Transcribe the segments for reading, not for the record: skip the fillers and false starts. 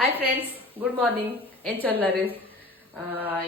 Hi friends, good morning. ಏನು ಚೊಲ್ಲರು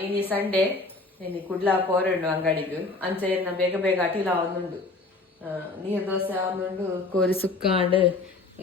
ಇನಿ Sunday ಇನಿ ಕುಡ್ಲ ಪೋರೆಂಡು ಅಂಗಡಿಗೆ ಅಂಚೆ ಏನ ಬೇಗ ಬೇಗ ಅಟಿಲ ಅವನುಂಡು ನೀರು ದೋಸೆ ಅವನುಂಡು ಕೋರಿ ಸುಕ್ಕ ಆಂಡು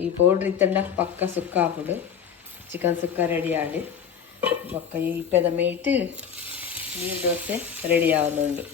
ಈ ಪೌಡ್ರ್ ಇತ್ತಂಡ ಪಕ್ಕ ಸುಕ್ಕ ಹಾಪುಡು ಚಿಕನ್ ಸುಕ್ಕ ರೆಡಿ ಆಡಿ ಬೊಕ್ಕ ಈ ಇಪ್ಪದ ಮೇಯ್ಟ್ ನೀರು ದೋಸೆ ರೆಡಿ ಅವನುಂಡು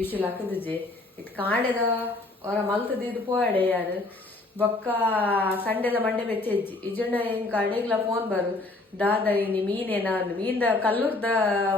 ವಿಶುಲ್ ಹಾಕುದುಜೆ ಇದು ಕಾಂಡೆದ ಅವರ ಮಲ್ತದ ಇದು ಪೋಯಡೆ ಯಾರು ಬೊಕ್ಕ ಸಂಡೆದ ಮಂಡೆ ಬೆಚ್ಚೆಜ್ಜಿ ಇಜುಂಡ ಎಂಕ ಅಡೆಗ್ಲ ಫೋನ್ ಬರು ದಾದ ಇನಿ ಮೀನೇ ನಾನು ಮೀನ್ದ ಕಲ್ಲೂರ್ದ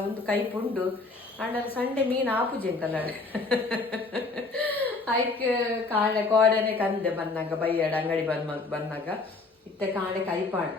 ಒಂದು ಕೈಪುಂಡು ಅಂಡಲ್ಲಿ ಸಂಡೆ ಮೀನು ಆಪುಜೆ ಕಲ್ಲಾಡೆ ಐಕ್ ಕಾಣೆ ಕೋಡೆನೆ ಕಂದೆ ಬನ್ನಾಗ ಬೈಯಾಡ ಅಂಗಡಿ ಬನ್ನಾಗ ಇತ್ತೆ ಕಾಣೆ ಕೈಪಾಡು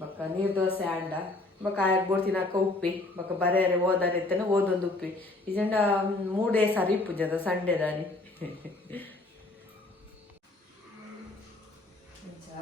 ಬೊಕ್ಕ ನೀರು ದೋಸೆ ಆಂಡ ಬೊಕ್ಕ ಬೋಡ್ತಿನಾಕ ಉಪ್ಪಿ ಬೊಕ್ಕ ಬರೆಯರೆ ಓದಾರೆ ಇತ್ತೇನೆ ಓದೊಂದು ಉಪ್ಪಿ ಇಜಂಡ 3 ಡೇಸ್ ಅರಿ ಪೂಜದ ಸಂಡೆ ದಾನಿ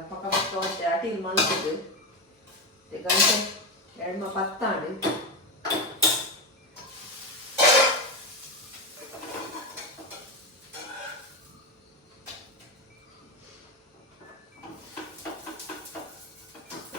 ಪಕ್ಕ ಪಕ್ಕ ಹೋಗ್ತೆ ಅಟಿಲ್ ಮಲ್ತದು ಗಂಟೆ 2:10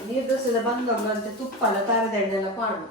ನೀರು ದೋಸೆದ ಬಂದಂತೆ ತುಪ್ಪ ಅಲ್ಲ ತಾರದೆಣ್ಣೆಲ್ಲ ಪಾಡು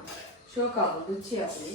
ಶೋಕ ಆಗೋದು ರುಚಿ ಆಗಲಿ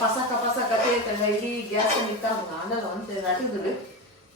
ಪಸಕ ಪಸಕ ತೇತಂಗ ಇಡೀ ಗ್ಯಾಸ್ ನಿಕ್ಕಾಗ ಅಂದಲ್ಲ ಅಂತ ಅಟಿದ್ರು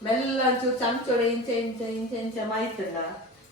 ಮೆಲ್ಲ ಒಂಚೂರು ಚಮಚೋಡೆ ಇಂಚೆ ಇಂಚೆ ಇಂಚೆ ಇಂಚೆ ಮಾಯ್ತಂಡ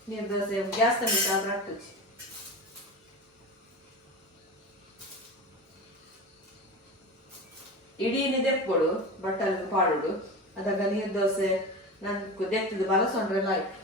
ನೀರು ದೋಸೆ ಗ್ಯಾಸ್ ನಿಕ್ಕಾಗ ಅಟ್ಟುಚಿ ಇಡೀ ದೆಪ್ಪೊಡು ಬಟ್ಟಲ್ ಪಾಡುಡು ಅದಾಗ ನೀರು ದೋಸೆ ನನ್ ದೆತ್ತದು ಬಲಸೊಂಡ್ರೆಲ್ಲ ಆಯ್ತು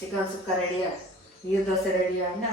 ಚಿಕನ್ ಸುಕ್ಕ ರೆಡಿ ನೀರು ದೋಸೆ ರೆಡಿ ಅಂಡ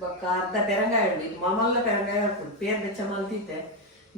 ಬೊಕ್ಕ ಅರ್ಧ ಪೆರಂಗಾಯ ಉಂಡು ಇದು ಮಮಲ್ಲ ಪೆರಂಗಾಯ ಹಾಕೊಂಡು ಪೇರ್ ಬೆಚ್ಚ ಮಲ್ತಿದ್ದೆ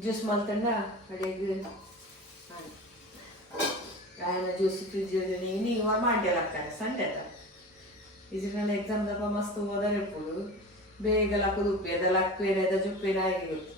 ಜ್ಯೂಸ್ ಮಲ್ತಂಡ ಅಡಿಗೆ ಆಯನ ಜ್ಯೂಸ್ ಫ್ರಿಜ್ ಇನಿ ಇವಾಗ ಮಾಡ್ಯಲ್ಲ ಹಾಕ್ತಾರೆ ಸಂಡೆ ಅದ ಇದ್ರ ಎಕ್ಸಾಮ್ ದಪ್ಪ ಮಸ್ತ್ ಓದಾರ ಇರ್ಬೋದು ಬೇಗ ಹಾಕೋದು ಉಪ್ಪಿ ಅದೆಲ್ಲ ಹಾಕ್ವೇನೆ ಅದ ಜುಪ್ಪೇನ ಆಗಿ ಗೊತ್ತು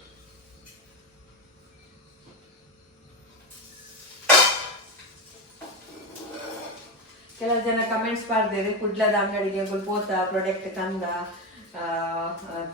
ಕೆಲವು ಜನ ಕಮೆಂಟ್ಸ್ ಮಾಡ್ದೇವೆ ಕುಡ್ಲದ ಅಂಗಡಿಗೆ ಪೋತ ಪ್ರಾಡಕ್ಟ್ ತಂದ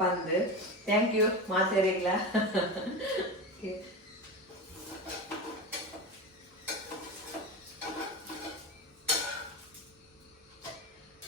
ಬಂದು ಥ್ಯಾಂಕ್ ಯು ಮಾತೇರಿಗ್ಲ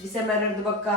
ಡಿಸೆಂಬರ್ ಬೊಕ್ಕ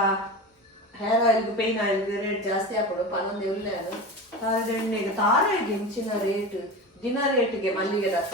ಹೇರ್ ಆಯಿಲ್ಗೂ ಪೇನ್ ಆಯಿಲ್ಗೂ ರೇಟ್ ಜಾಸ್ತಿ ಹಾಕೊಡು 11 ಉಳ್ಳೆ ಅದು ತಾರದ ಎಣ್ಣೆಗೆ ತಾರೆಗೆ ಹೆಂಚಿನ ರೇಟ್ ದಿನ ರೇಟ್ಗೆ ಮಲ್ಲಿಗೆ ರಸ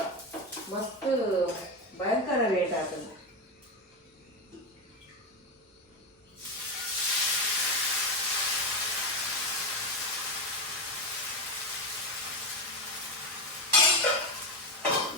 ಮಸ್ತ್ ಭಯಂಕರ ರೇಟ್ ಆಗ್ತದೆ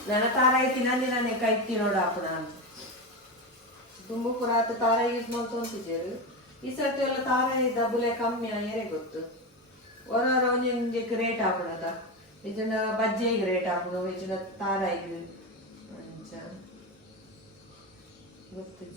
ನನ್ನ ತಾರಾಯಿ ತಿನ್ನಂದಿನೇ ಕೈತಿ ನೋಡ ಹಾಪುಣ ಅಂತ ತುಂಬ ಪುರಾತ ತಾರ ಯೂಸ್ ಮಾಡ್ಕೊಂತಿದ್ದೇರು ಈ ಸರ್ತಿ ಎಲ್ಲ ತಾರಾಯಿ ಡಬ್ಬುಲೆ ಕಮ್ಮಿ ಏರೇ ಗೊತ್ತು ಹೊರ ಒಂಜಿಗೆ ರೇಟ್ ಹಾಪುಣದ ಇದನ್ನ ಬಜ್ಜಿಗೆ ರೇಟ್ ಹಾಪುಣ ಇದನ್ನ ತಾರಾಯಿಗೆ ಗೊತ್ತು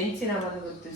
ಎಂಚಿನ ಮನ ಗೊತ್ತು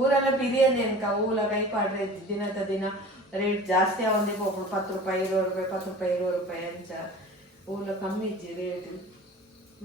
ಊರೆಲ್ಲ ಬಿರಿಯಾನಿ ಅನ್ಕ ಊಲ ಕೈ ಪಾಡ್ರೆ ದಿನದ ದಿನ ರೇಟ್ ಜಾಸ್ತಿ ಆವಂದೇ ಹೋಗ್ಬಿಡು 10 ರೂಪಾಯಿ 20 ರೂಪಾಯಿ 10 ರೂಪಾಯಿ 20 ರೂಪಾಯಿ ಅಂಚ ಊಲ ಕಮ್ಮಿ ಇಜ್ಜಿ ರೇಟ್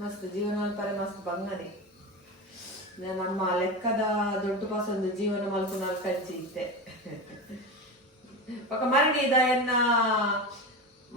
ಮಸ್ತ್ ಜೀವನ ಪರ ಮಸ್ತ್ ಬಂಗನೆ ನಮ್ಮ ಲೆಕ್ಕದ ದೊಡ್ಡ ಪಸಂದು ಜೀವನ ಮಲ್ಪುನಾಲ್ ಕಲ್ಚಿ ಇತ್ತೆ ఒక ಮರಡಿ ಇದಾಯನ್ನ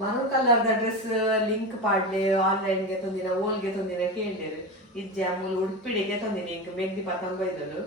ಮರೂನ್ ಕಲರ್ದ ಡ್ರೆಸ್ ಲಿಂಕ್ ಪಾಡ್ಲೆ ಆನ್ಲೈನ್ಗೆ ತಂದಿನ ಓಲ್ಗೆ ತಂದಿನ ಕೇಳಿರು ಇಜ್ಜೆ ಅಮೂಲ್ ಉಡುಪಿಡಿಗೆ ತಂದಿನಿ ಇಂಕ ಮೆಗ್ದಿ 15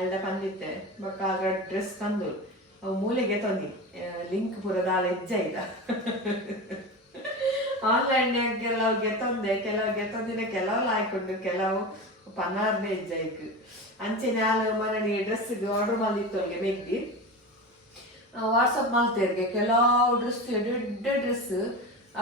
ಅಲ್ದ ಕಂದಿತ್ತೆ ಬೊಕ್ಕ ಆಗ ಡ್ರೆಸ್ ತಂದು ಅವು ಮೂಲೆಗೆ ತಂದಿ ಲಿಂಕ್ ಪೂರ ದಾಲ ಇಜ್ಜ ಇಲ್ಲ ಆನ್ಲೈನ್ ಕೆಲವ್ಗೆ ತಂದಿನ ಕೆಲವು ಹಾಕೊಂಡು ಕೆಲವು 16 ಇಜ್ಜಾಯ್ಕು ಅಂಚೆ ನಾಲ್ ಮರಡಿ ಡ್ರೆಸ್ಗೆ ಆರ್ಡರ್ ಮಾಡಿತ್ತು ಅವ್ರಿಗೆ ಮೆಗ್ದಿ ವಾಟ್ಸಪ್ ಮಲ್ತೇರ್ಗೆ ಕೆಲವು ಡ್ರೆಸ್ ದೊಡ್ಡ ಡ್ರೆಸ್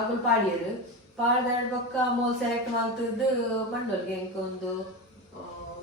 ಅಗಲ್ ಪಾಡಿಯರು ಪಾಡ್ದಾಡ್ ಬೊಕ್ಕ ಮೋಲ್ ಸೆಲೆಕ್ಟ್ ಮಲ್ತದ್ದು ಬಂಡೋಲ್ಗೆ ಎಂಕ ಒಂದು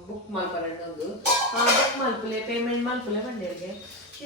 ಬುಕ್ ಮಲ್ಪರೊಂದು ಬುಕ್ ಮಲ್ಪಲೆ ಪೇಮೆಂಟ್ ಮಲ್ಪಲೆ ಬಂಡೇರ್ಗೆ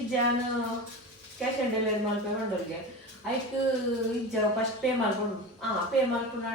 ಇಜ್ಜಾನ ಕ್ಯಾಶ್ ಆನ್ ಡೆಲಿವರಿ ಮಲ್ಪೆ ಬಂಡೋಲ್ಗೆ ಐಕ್ ಇಜ್ಜ ಫಸ್ಟ್ ಪೇ ಮಾಡ್ಕೊಂಡು ಪೇ ಮಾಡ್ಕೊಂಡು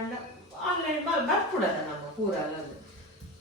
ಆನ್ಲೈನ್ ಬರ್ಕೊಡದ ನಾವು ಪೂರ ಅಲ್ಲದು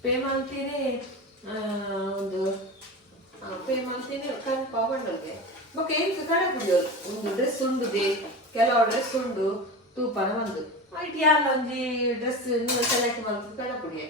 ಪೇ ಮಾಡ್ತೀನಿ ಒಂದು ಪೇ ಮಾಡ್ತೀನಿ ಕಲ್ಪ ಬಂಡಲ್ಗೆ ಬೊಕ್ಕ ಏನು ಕಡೆ ಕುಡಿಯೋರು ಒಂದು ಡ್ರೆಸ್ ಉಂಡುದೆ ಕೆಲವು ಡ್ರೆಸ್ ಉಂಡು ತೂಪನ ಒಂದು ಐಟ್ ಯಾರ ಒಂಜಿ ಡ್ರೆಸ್ ನೀವು ಸೆಲೆಕ್ಟ್ ಮಾಡ್ತು ಕಡೆ ಕುಡಿಯ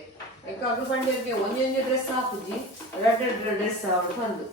ಅದು ಬಂಡಿಗೆ ಒಂದೊಂದು ಡ್ರೆಸ್ ಹಾಕುಜಿ ರೆಡ್ ಡ್ರೆಸ್ ಆರ್ಡರ್ ಬಂದು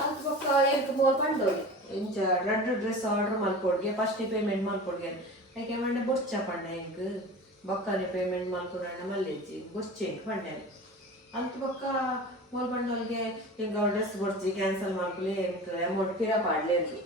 ಅದು ಬೊಕ್ಕ ಏನಕ್ಕೆ ಮೋಲ್ ಬಂದೋಳಿ ಇಂಚ ರೆಡ್ ಡ್ರೆಸ್ ಆರ್ಡರ್ ಮಲ್ಕೊಡ್ಗೆ ಫಸ್ಟ್ ಪೇಮೆಂಟ್ ಮಲ್ಕೊಡ್ಗೆ ಯಾಕೆ ಮಂಡೆ ಬೊರ್ಚ ಪಂಡೆ ಹೆಂಗ್ ಬೊಕ್ಕನೆ ಪೇಮೆಂಟ್ ಮಲ್ಕೊಡೋಣ ಮಲ್ಲೆಜ್ಜಿ ಬೊರ್ಚೆ ಹೆಂಗ್ ಪಂಡೆ ಅಂತ ಬೊಕ್ಕ ಮೋಲ್ ಬಂಡೋಲ್ಗೆ ಹಿಂಗೆ ಡ್ರೆಸ್ ಬೊರ್ಚಿ ಕ್ಯಾನ್ಸಲ್ ಮಾಡ್ಕೊಳ್ಳಿ ಹೆಂಗೆ ಅಮೌಂಟ್ ಪಿರ ಪಾಡ್ಲೇದು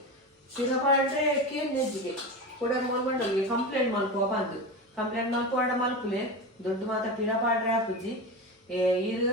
ಪಿರ ಪಾಡ್ರೆ ಕೇನ್ ನೆಜ್ಜಿಗೆ ಕೂಡ ಮೋಲ್ ಬಂಡೋಲ್ಗೆ ಕಂಪ್ಲೇಂಟ್ ಮಲ್ಕೋ ಬಂದು ಕಂಪ್ಲೇಂಟ್ ಮಲ್ಕೋಡ ಮಲ್ಕುಲೆ ದೊಡ್ಡ ಮಾತ ಪಿರ ಪಾಡ್ರೆ ಹಾಪುಜಿ ಇದು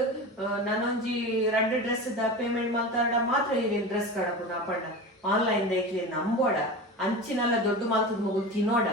ನಾನೊಂಜಿ ರೆಡ್ ಡ್ರೆಸ್ ಪೇಮೆಂಟ್ ಮಾತಾಡ ಮಾತ್ರ ಇದು ಡ್ರೆಸ್ ಕಡಪು ನಾ ಪಂಡ ಆನ್ಲೈನ್ ದೈಕ್ಲಿ ನಂಬೋಡ ಅಂಚಿನೆಲ್ಲ ದೊಡ್ಡ ಮಾತದ ಮಗು ತಿನ್ನೋಡ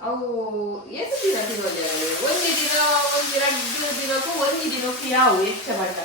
ಅವು ಎಷ್ಟು ದಿನ ತಿನ್ನೋದೆ ಒಂದು ದಿನ ಒಂದು ಎರಡು ದಿನಕ್ಕೂ ಒಂದು ದಿನಕ್ಕೂ ಯಾವ ಹೆಚ್ಚ ಬಟ್ಟ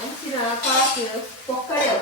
ಅಂಚಿನ ಕಾಸು ಪೊಕ್ಕಳೆವು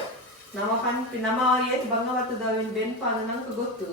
ನಮ್ಮ ಏತ್ ಬಂಗ ಬರ್ತದ ಬೆನ್ಪ ಅದು ನಂಗೆ ಗೊತ್ತು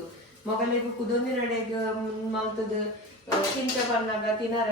ಮೊಗಲಿಗೆ ಕುದೊಂದಿನಡೆಗೆ ಮಲ್ತದ ತಿಂತ ಬಂದಾಗ ತಿನ್ನಾರ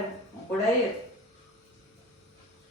ಬುಡಯ್ಯ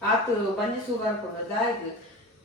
ಆತು ಬಂಜಿ ಸೂಗಾರ್ಕೊಂಡು ದಾಯ್ದು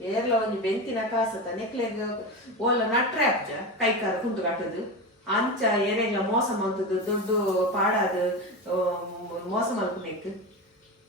ಏರ್ಲ ಒಂಜಿ ಬೆಂತಿನ ಕಾಸತ ನೆಕ್ಲೆಗ್ ಓಲ ನಟ್ರೆ ಅಪ್ಜ ಕೈಕಾರ ಕುಂಟು ಕಟ್ಟದು ಅಂಚ ಎರೆಗ್ಲ ಮೋಸ ಮಲ್ತದು ದೊಡ್ಡ ಪಾಡಾದ ಮೋಸ ಮಲ್ಪನೆಕ್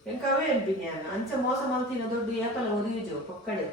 ಎಂಕವೇ ಅನ್ಪಿನ್ಯಾನ ಅಂಚ ಮೋಸ ಮಲ್ತಿನ ದೊಡ್ಡ ಏಪಲ ಒರಿಯುಜು ಪೊಕ್ಕಡೆ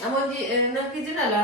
ನಮ್ಮೊಂಜಿ ನಕ್ಕಿಜಿನಲ್ಲ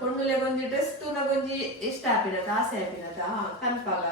ಪೊಣ್ಣುಲೆಗೊಂಜಿ ಡ್ರೆಸ್ ತೂನಗೊಂಜಿ ಇಷ್ಟ ಆಪಿನದ ಆಸೆ ಆಪಿನದ ಕನ್ಪಾಗ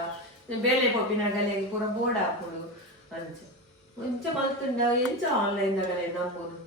ಬೇಳೆ ಪೊಪ್ಪಿನ ಗಲೆಗೆ ಪೂರ ಬೋರ್ಡ್ ಹಾಕುಡು ಅಂಚ ಮುಂಚೆ ಮಲ್ತಂಡ ಎಂಚ ಆನ್ಲೈನ್ ಗಲೆ ನಂಬುದು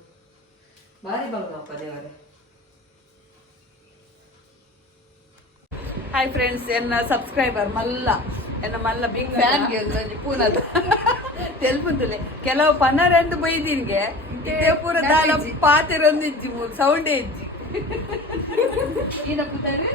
ಬಾರಿ ಬಂಗಪ್ಪ ದೇವರೇ. ಹಾಯ್ ಫ್ರೆಂಡ್ಸ್ ಎನ್ನ ಸಬ್ಸ್ಕ್ರೈಬರ್ ಮಲ್ಲ ಎನ್ನ ಮಲ್ಲ ಬಿಗ್ ಫ್ಯಾನ್ ಪೂನದ ತೆಲ್ಪುಂತಲೆ ಕೆಲವು ಪನ್ನರೆಂದು ಬೈದಿನ್ಗೆ ಇದೇ ಪೂರ ದಾಲ ಪಾತೆರೊಂದು ಇಜ್ಜಿ ಮೂರು ಸೌಂಡೇ ಇಜ್ಜಿ ಏನಪ್ಪುತ್ತಾರೆ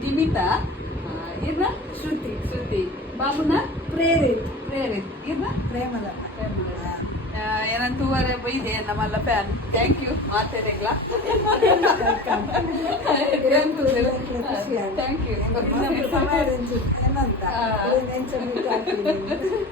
ನಿಮಿತಾ ಇರ್ನ ಶ್ರುತಿ ಬಾಬುನ ಪ್ರೇರಿತ್ ಇರ್ನ ಪ್ರೇಮದ ಏನಂತೂವರೆ ಬೈದೆ ನಮ್ಮಲ್ಲ ಫ್ಯಾನ್ ಥ್ಯಾಂಕ್ ಯು ಮಾತೇನೆಗ್ಲ ಥ್ಯಾಂಕ್ ಯು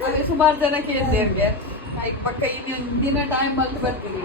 ಅದೇ ಸುಮಾರು ಜನ ಕೇಳಿದೆ ಈಗ ಪಕ್ಕ ಇನ್ನೊಂದು ದಿನ ಟೈಮ್ ಬಂದು ಬರ್ತೀನಿ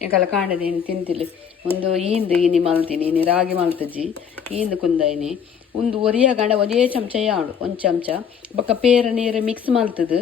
ಈಗಲ್ಲ ಕಾಂಡದೇನು ತಿಂತಿಲ್ಲ ಒಂದು ಈಂದು ಇನಿ ಮಲ್ತೀನಿ ಇನಿ ರಾಗಿ ಮಲ್ತಜ್ಜಿ ಈಂದು ಕುಂದೈನಿ ಒಂದು ಒರಿಯ ಗಂಡ ಒಂದೇ ಚಮಚ ಯಾಡು ಒಂದು ಚಮಚ ಬೊಕ್ಕ ಪೇರ ನೀರು ಮಿಕ್ಸ್ ಮಲ್ತದು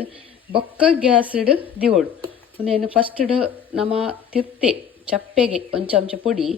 ಬೊಕ್ಕ ಗ್ಯಾಸ್ ಇಡು ದಿವೋಡು ಒಂದೇನು ಫಸ್ಟ್ ನಮ್ಮ ತಿರ್ತೆ ಚಪ್ಪೆಗೆ ಒಂದು ಚಮಚ ಪೊಡಿ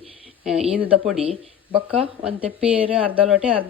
ಈನದ ಪೊಡಿ ಬೊಕ್ಕ ಒಂದು ಪೇರ ಅರ್ಧ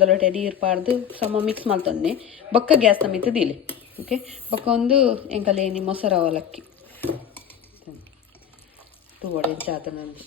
ಲೋಟೆ ನೀರು ಪಾರ್ದು ಸಮ ಮಿಕ್ಸ್ ಮಲ್ತೊನ್ನೆ ಬೊಕ್ಕ ಗ್ಯಾಸ್ನ ಮಿತ್ತದಿಲ್ಲ ಓಕೆ ಬೊಕ್ಕ ಒಂದು ಎಂಕಲೇನಿ ಮೊಸರು ಅವಲಕ್ಕಿ ತೂವಡೆ ಎಂಚಾತ ನಂದು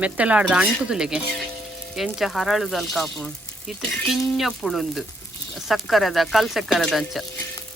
ಮೆತ್ತಲಾಡ್ದ ಅಂಟುದುಲೆಗೆ ಎಂಚ ಹರಳುದಲ್ ಕಾಪು ಇತ್ತು ಕಿಂಜಪ್ಪುಡುಂದು ಸಕ್ಕರೆದ ಕಲ್ ಸಕ್ಕರೆದ ಅಂಚ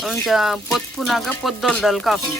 ಒಂಚ ಪೊತ್ಪುನಾಗ ಪೊದ್ದೊಲ್ದಲ್ ಕಾಪು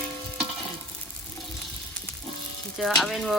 ಅವೇನು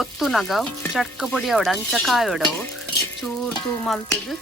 ಒತ್ತುನಾಗ ಚಟ್ಕ ಪೊಡಿ ಅವಡ ಅಂಚ ಕಾಯೋಡವು ಚೂರು ತೂ ಮಲ್ತದು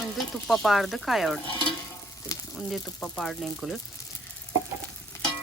ಒಂದು ತುಪ್ಪ ಪಾಡ್ದು ಕಾಯೋಡ ಒಂದೇ ತುಪ್ಪ ಪಾಡ್ನೆಂಕುಲು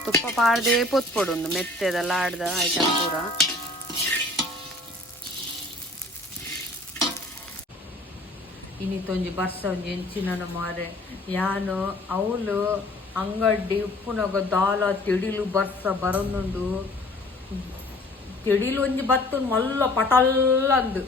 ತುಪ್ಪ ಪಾಡ್ದೆ ಪೊತ್ಪೊಡು ಒಂದು ಮೆತ್ತೆದೆಲ್ಲ ಆಡ್ದ ಐಟಮ್ ಪೂರ ಇನ್ನಿತ್ತೊಂಜಿ ಬರ್ಸ ಒಂಜಿ ಎಂಚಿನ ಮಾರೆ ಯಾನು ಅವಳು ಅಂಗಡಿ ಉಪ್ಪುನಾಗ ದಾಲ ತಿಡಿಲು ಬರ್ಸ ಬರೋದೊಂದು ತಿಡಿಲು ಒಂಜಿ ಬತ್ತು ಮಲ್ಲ ಪಟಲ್ಲ ಅಂದು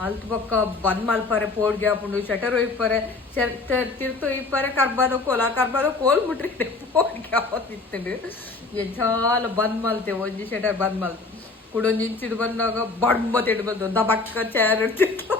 ಅಲ್ತು ಪಕ್ಕ ಬಂದ್ ಮಲ್ಪರೆ ಪೋಡ್ಗೆ ಹಾಕೊಂಡು ಶಟರ್ ಇಪ್ಪರೆ ತಿರ್ತು ಇಪ್ಪರೆ ಕರ್ಬಾದ ಕೋಲ್ ಬಿಟ್ರಿ ಪೋಡ್ಗೆ ಹಾಕೋತಿತ್ತು ಎಂಚಾಲ ಬಂದ್ ಮಲ್ತೆ ಒಂಜಿ ಶಟರ್ ಬಂದ್ ಮಲ್ತೆ ಕುಡೊಂಜಿ ಇಂಚಿದು ಬಂದಾಗ ಬಡ್ಬ ತಿಡ್ ಬಂದು ದಬಕ್ಕ ಚೇರ್ ಇಡ್ತಿತ್ತು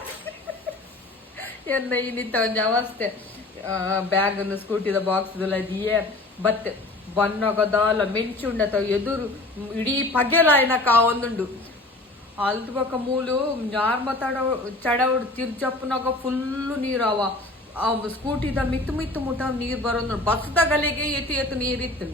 ಎನ್ನ ಇನ್ನಿತ್ತ ಒಂಜಿ ಅವಸ್ಥೆ ಬ್ಯಾಗನ್ನು ಸ್ಕೂಟಿದ ಬಾಕ್ಸ್ದಲ್ಲ ದಿಯೇ ಬತ್ತೆ ಬನ್ನಗದಾಲ ಮೆಂಚುಂಡತ ಎದುರು ಇಡೀ ಪಗೆಲಾಯ್ನಕ ಒಂದುಂಡು ಅಲ್ದು ಪಕ್ಕ ಮೂಲು ಯಾರ್ ಚಡವಡು ತಿರ್ಚಪ್ಪನಾಗ ಫುಲ್ಲು ನೀರವ ಸ್ಕೂಟಿದ ಮಿತ್ತು ಮುಟ್ಟ ನೀರು ಬರೋದು ಬಸ್ದ ಗಲೆಗೆ ಎತ್ತು ನೀರಿತ್ತು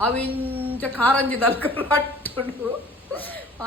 ಅವಿಂಚ ಕಾರಂಜಿದಲ್ಕ ರಟ್ಟುಂಡು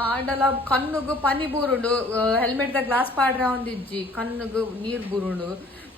ಆಂಡಲ ಕಣ್ಣುಗು ಪನಿ ಬೂರುಂಡು ಹೆಲ್ಮೆಟ್ದ ಗ್ಲಾಸ್ ಪಾಡ್ರ ಒಂದಿಜ್ಜಿ ಕಣ್ಣುಗು ನೀರು ಬೂರುಂಡು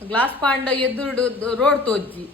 ಗ್ಲಾಸ್ ಪಾಂಡ ಎದುರುಡು ರೋಡ್ ತೋಜ್ಜಿ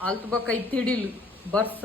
ಅಲ್ತು ಬಕ್ಕ ತಿಡಿಲು ಬರ್ಸ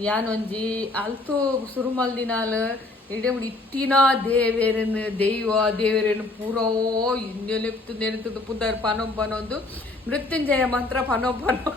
ಯಾನೊಂಜಿ ಅಲ್ತು ಶುರು ಮಲ್ದಿನಾಲ್ ಇಡೇ ಇಟ್ಟಿನ ದೇವೇರನ್ನು ಪೂರೋ ನೆನೆಪ್ತು ನೆನೆತದು ಪುದರ್ ಪನೊಂದು ಮೃತ್ಯುಂಜಯ ಮಂತ್ರ ಪನೊಂದು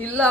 ಇಲ್ಲ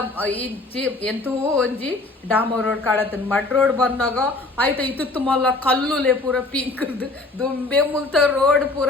ಎಂತೂ ಒಂಜಿ ಡಾಮರ್ ರೋಡ್ ಕಾಡತನ್ ಮಡ್ ರೋಡ್ ಬಂದಾಗ ಆಯ್ತಾ ಇತ್ತು ಮಲ್ಲ ಕಲ್ಲುಲೆ ಪೂರ ಪಿಂಕ್ದು ದುಂಬೆ ಮುಲ್ತ ರೋಡ್ ಪೂರ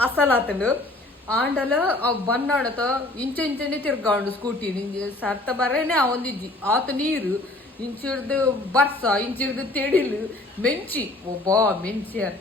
ಅಸಲಾತನು ಆಂಡಲ ಅವ್ ಬನ್ನಾಡತ ಇಂಚೆನೆ ತಿರ್ಗಾಂಡು ಸ್ಕೂಟಿ ಸರ್ತ ಬರೇನೆ ಅವೊಂದಿಜ್ಜಿ ಆತ ನೀರು ಇಂಚಿಡ್ದು ಬರ್ಸ ಇಂಚಿಡ್ದು ತೆಡಿಲು ಮೆಂಚಿ ಒಬ್ಬ ಮೆಂಚ್ಯಾರ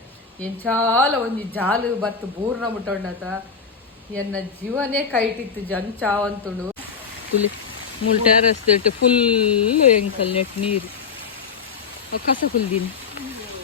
ಎಂಚಾಲ ಒಂಜಿ ಜಾಲು ಬತ್ತು ಬೂರ್ನ ಮುಟ್ಟೊಂಡತ ಎನ್ನ ಜೀವನೇ ಕೈಟಿತ್ತು ಜಂಚಾವಂತುಂಡು ತುಲಿ ಮೂಲ್ ಟೆರಸ್ ಫುಲ್ ಎಂಕಲ್ ನೆಟ್ ನೀರು ಕಸ ಕುಲ್ದೀನಿ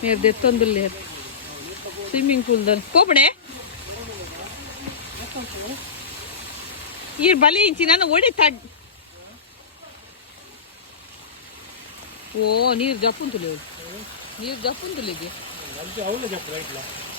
ಮೇರ್ದೆ ತೊಂದುಲ್ಲೆ ಸ್ವಿಮ್ಮಿಂಗ್ ಪೂಲ್ದಲ್ಲಿ ಕೋಪಣೆ ಈ ಬಲಿ ಇಂಚಿ ನಾನು ಓಡಿ ತಡ್ ಓ ನೀರು ಜಪ್ಪುಂತುಲಿ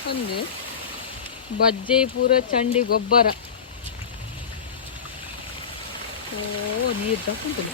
ಒಂದೇ ಬಜ್ಜೆ ಪೂರ ಚಂಡಿ ಗೊಬ್ಬರ ಓ ನೀರು ಜಪ್ಪುಂತುಲಿ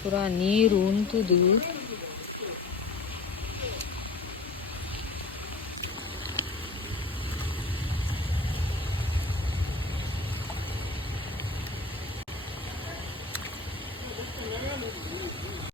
ಪೂರ ನೀರು ಉಂಟುದು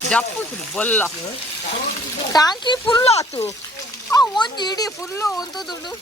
ಜಪ್ಪುಂಟು ಬೊಲ್ಲ ಟ್ಯಾಂಕಿ ಫುಲ್ ಆತು ಒಂದು ಇಡೀ ಫುಲ್ಲು ಒಂದದುಂಡು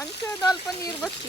ಅಂಚೆದು ಅಲ್ಪ ನೀರು ಬರ್ತಿ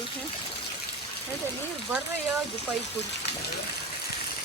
ಅದೇ ನೀರು ಬರ್ರೆ ಯಾವುದು ಪೈಪು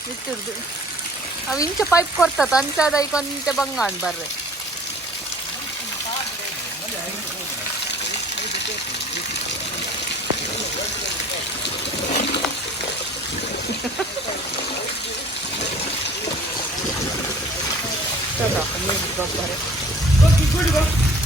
ಇಟ್ಟಿರ್ದು ಅವು ಇಂಚ ಪೈಪ್ ಕೊಡ್ತತ ಅಂಚದ ಈಗ ಕೊಂತೆ ಬಂಗಾಣ್ ಬರ್ರೆ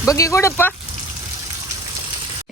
ಬಗ್ಗಿ ಕೊಡಪ್ಪ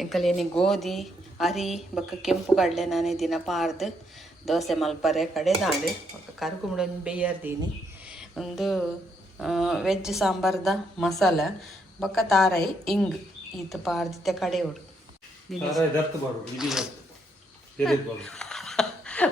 ಎಂಕಲೇನಿ ಗೋಧಿ ಅರಿ ಬಕ್ಕ ಕೆಂಪು ಕಡಲೆ ನಾನೇ ದಿನ ಪಾರ್ದು ದೋಸೆ ಮಲ್ಪರೆ ಕಡೆದಾಂಡು ಬಕ್ಕ ಕರ್ಕುಂಬಳೊಂದು ಬೇಯರ್ದೀನಿ ಒಂದು ವೆಜ್ ಸಾಂಬಾರ್ದ ಮಸಾಲ ಬಕ್ಕ ತಾರಾಯಿ ಇಂಗ್ ಈತ ಪಾರ್ದಿತ್ತೆ ಕಡೆ ಉಡು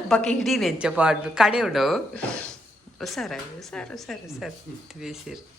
ಬಕ್ಕ ಇಡೀ ನೆಂಚ ಪಾಡ್ದು ಕಡೆ ಉಡು ಸರ ಬೇಸಿರು